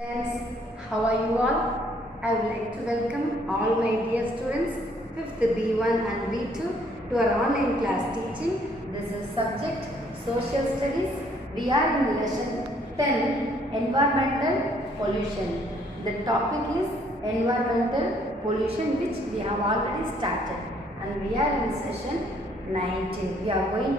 Friends, how are you all? I would like to welcome all my dear students, 5th B1 and B2 to our online class teaching. This is subject Social Studies. We are in lesson 10, Environmental Pollution. The topic is Environmental Pollution, which we have already started, and we are in session 19. We are going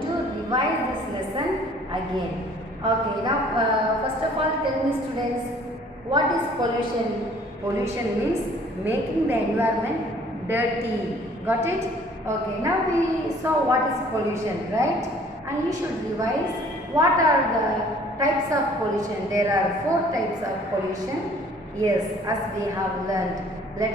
to revise this lesson again. Okay, now first of all, tell me students, what is pollution? Pollution means making the environment dirty. Got it? Okay, now we saw what is pollution, right? And you should revise what are the types of pollution. There are 4 types of pollution. Yes, as we have learned. Let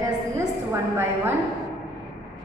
us list one by one.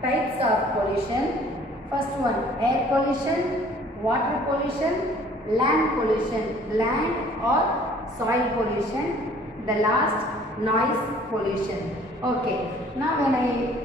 Types of pollution. First one, air pollution, water pollution, land pollution, land or soil pollution. The last, noise pollution. Okay, now when I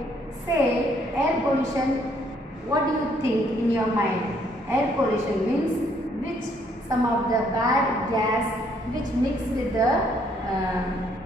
say air pollution, what do you think in your mind? Air pollution means which some of the bad gas which mix with the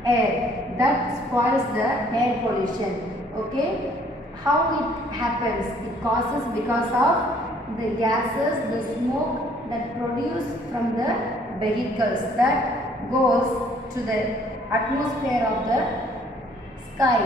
air, that spoils the air pollution. Okay, how it happens? It causes because of the gases, the smoke that produce from the vehicles that goes to the atmosphere of the sky,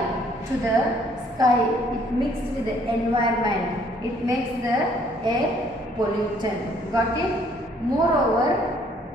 it mixed with the environment, it makes the air pollutant. Got it? Moreover,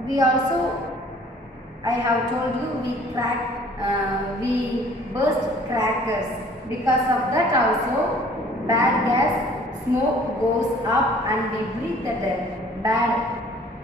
we also, I have told you, we burst crackers. Because of that also, bad gas, smoke goes up and we breathe that bad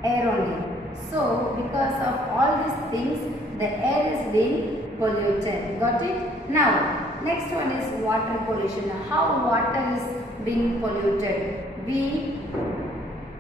air only. So, because of all these things, the air is being polluted. Got it? Now, next one is water pollution. How water is being polluted? We,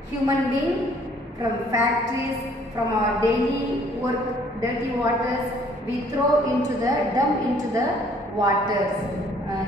human being, from factories, from our daily work, dirty waters, we throw into the, dump into the waters,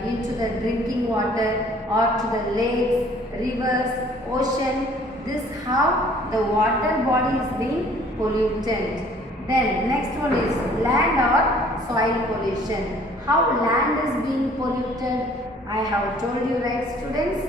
into the drinking water or to the lakes, rivers, ocean. This how the water body is being polluted. Then next one is land or soil pollution. How land is being polluted? I have told you, right students?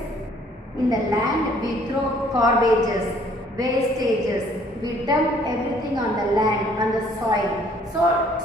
In the land we throw garbages, wastages, we dump everything on the land, on the soil. So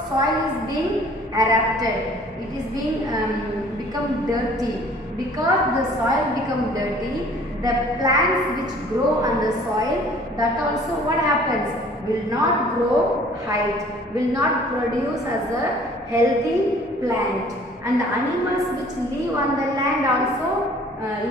soil is being erupted, it is being become dirty. Because the soil become dirty, the plants which grow on the soil, that also what happens? Will not grow height, will not produce as a healthy plant. And the animals which live on the land also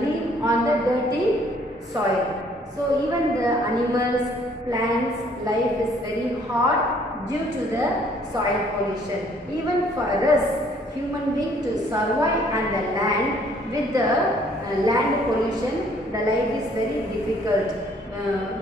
live on the dirty soil. So even the animals, plants, life is very hard due to the soil pollution. Even for us, human being, to survive on the land with the land pollution, the life is very difficult.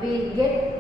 We get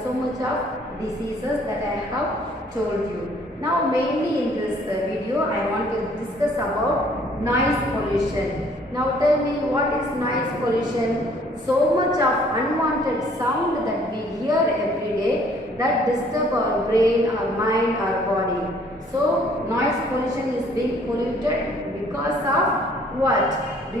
so much of diseases that I have told you. Now mainly in this video I want to discuss about noise pollution. Now tell me, what is noise pollution? So much of unwanted sound that we hear every day that disturb our brain, our mind, our body. So noise pollution is being polluted because of what? Do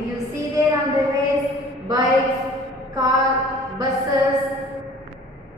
you see there on the ways? Bikes, car, buses,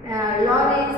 lorries,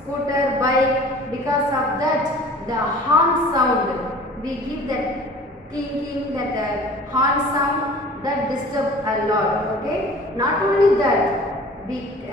scooter, bike. Because of that, the horn sound, we give that clinking, that horn sound, that disturb a lot. Okay. Not only that, we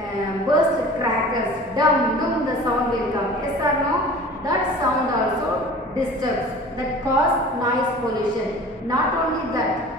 burst crackers, dum dum, the sound will come. Yes or no? That sound also disturbs, that cause noise pollution. Not only that,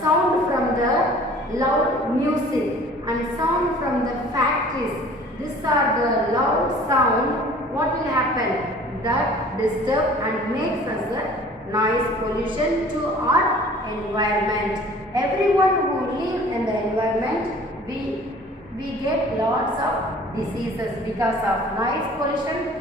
sound from the loud music and sound from the factories. These are the loud sound. What will happen? That disturb and makes us a noise pollution to our environment. Everyone who live in the environment, we get lots of diseases because of noise pollution.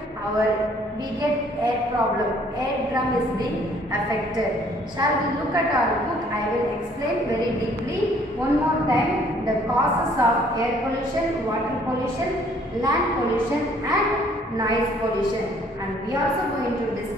We get air problem, air drum is being affected. Shall we look at our book? I will explain very deeply one more time the causes of air pollution, water pollution, land pollution and noise pollution. And we are also going to discuss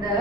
the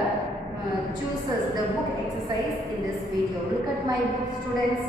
chooses the book exercise in this video. Look at my book, students.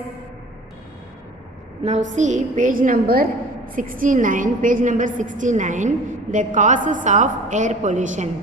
Now see page number 69. Page number 69. The causes of air pollution.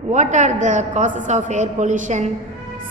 What are the causes of air pollution?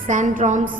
Sandstorms,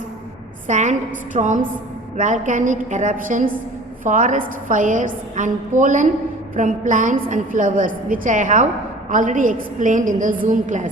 volcanic eruptions, forest fires, and pollen from plants and flowers, which I have already explained in the Zoom class.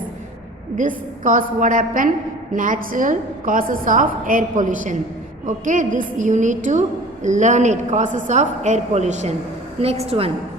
This cause what happened? Natural causes of air pollution. Okay, this you need to learn it. Causes of air pollution. Next one.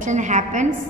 Happens.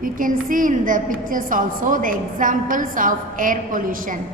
You can see in the pictures also the examples of air pollution.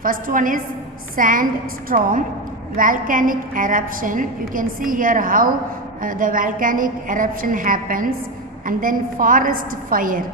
First one is sandstorm, volcanic eruption. You can see here how the volcanic eruption happens, and then forest fire.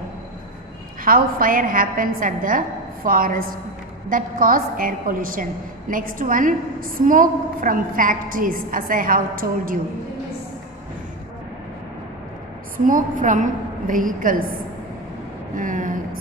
How fire happens at the forest, that cause air pollution. Next one, smoke from factories, as I have told you. Smoke from vehicles.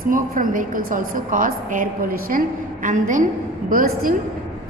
Smoke from vehicles also cause air pollution, and then bursting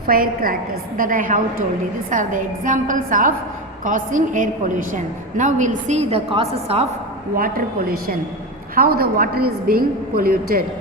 firecrackers, that I have told you. These are the examples of causing air pollution. Now we will see the causes of water pollution. How the water is being polluted.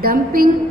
Dumping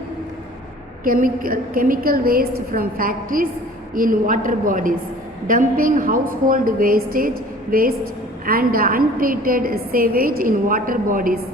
chemical waste from factories in water bodies. Dumping household waste and untreated sewage in water bodies.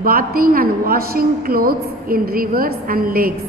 Bathing and washing clothes in rivers and lakes.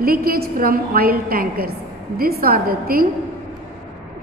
Leakage from oil tankers. These are the things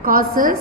causes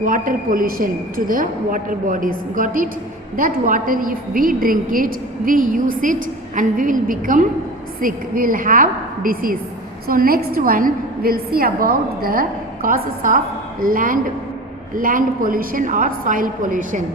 water pollution to the water bodies. Got it? That water, if we drink it, we use it, and we will become sick. We will have disease. So next one, we will see about the causes of land pollution or soil pollution.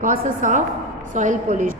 Causes of soil pollution.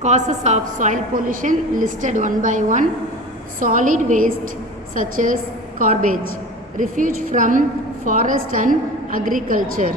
Causes of soil pollution listed one by one. Solid waste such as garbage. Refuse from forest and agriculture.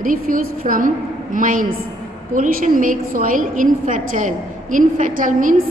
Refuse from mines. Pollution makes soil infertile. Infertile means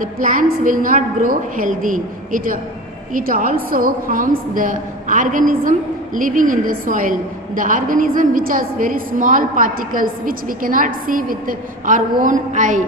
the plants will not grow healthy. It also harms the organism living in the soil. The organism which has very small particles which we cannot see with our own eye,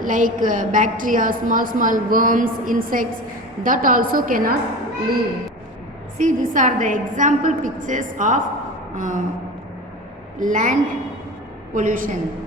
like bacteria, small worms, insects, that also cannot live. See, these are the example pictures of land pollution.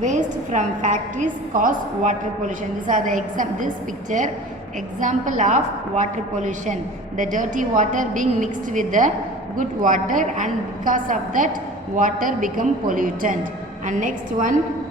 Waste from factories cause water pollution. These are the this picture example of water pollution. The dirty water being mixed with the good water, and because of that water become pollutant. And next one,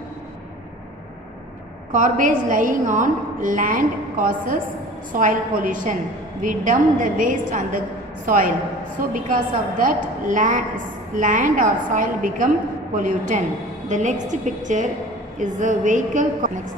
garbage lying on land causes soil pollution. We dump the waste on the soil. So because of that land or soil become pollutant. The next picture is the vehicle. Next,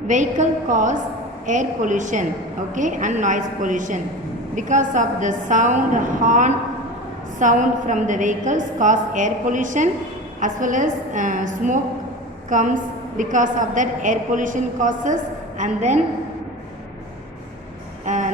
vehicle cause air pollution, okay, and noise pollution. Because of the horn sound from the vehicles cause air pollution, as well as smoke comes because of that air pollution causes, and then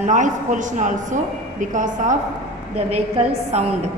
noise pollution also because of the vehicle sound.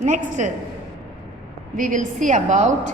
Next, we will see about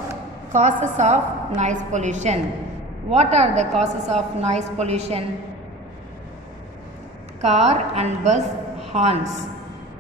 causes of noise pollution. What are the causes of noise pollution? Car and bus horns,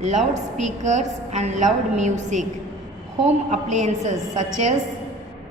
loudspeakers and loud music, home appliances such as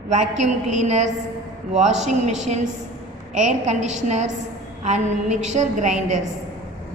vacuum cleaners, washing machines, air conditioners and mixer grinders,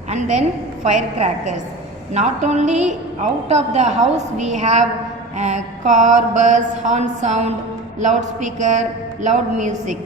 and then firecrackers. Not only out of the house we have car, bus, horn sound, loudspeaker, loud music,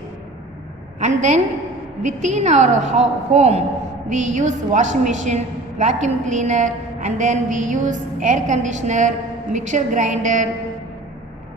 and then within our home we use washing machine, vacuum cleaner, and then we use air conditioner, mixer grinder.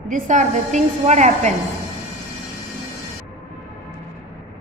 These are the things what happens.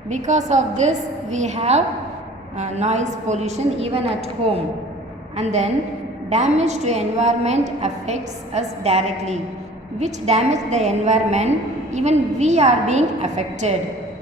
Because of this we have noise pollution even at home. And then damage to environment affects us directly. Which damage the environment, even we are being affected.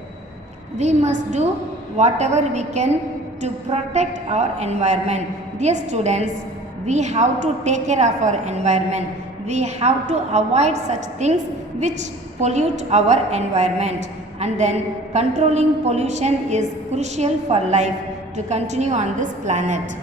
We must do whatever we can to protect our environment. Dear students, we have to take care of our environment. We have to avoid such things which pollute our environment, and then controlling pollution is crucial for life to continue on this planet.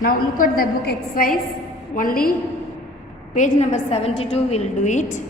Now look at the book exercise. Only page number 72 will do it.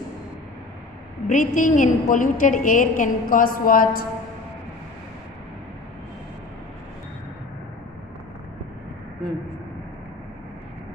Breathing in polluted air can cause what?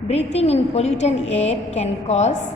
Breathing in polluted air can cause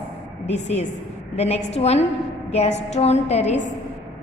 disease. The next one, gastroenteritis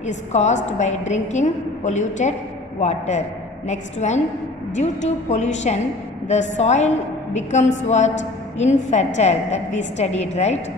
is caused by drinking polluted water. Next one, due to pollution, the soil becomes what? Infertile. That we studied, right?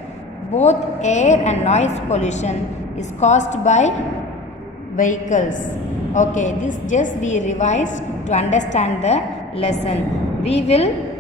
Both air and noise pollution is caused by vehicles. Okay, this just be revised to understand the lesson. We will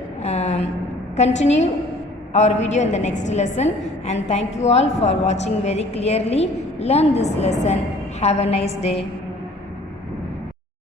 continue our video in the next lesson, and thank you all for watching very clearly. Learn this lesson. Have a nice day.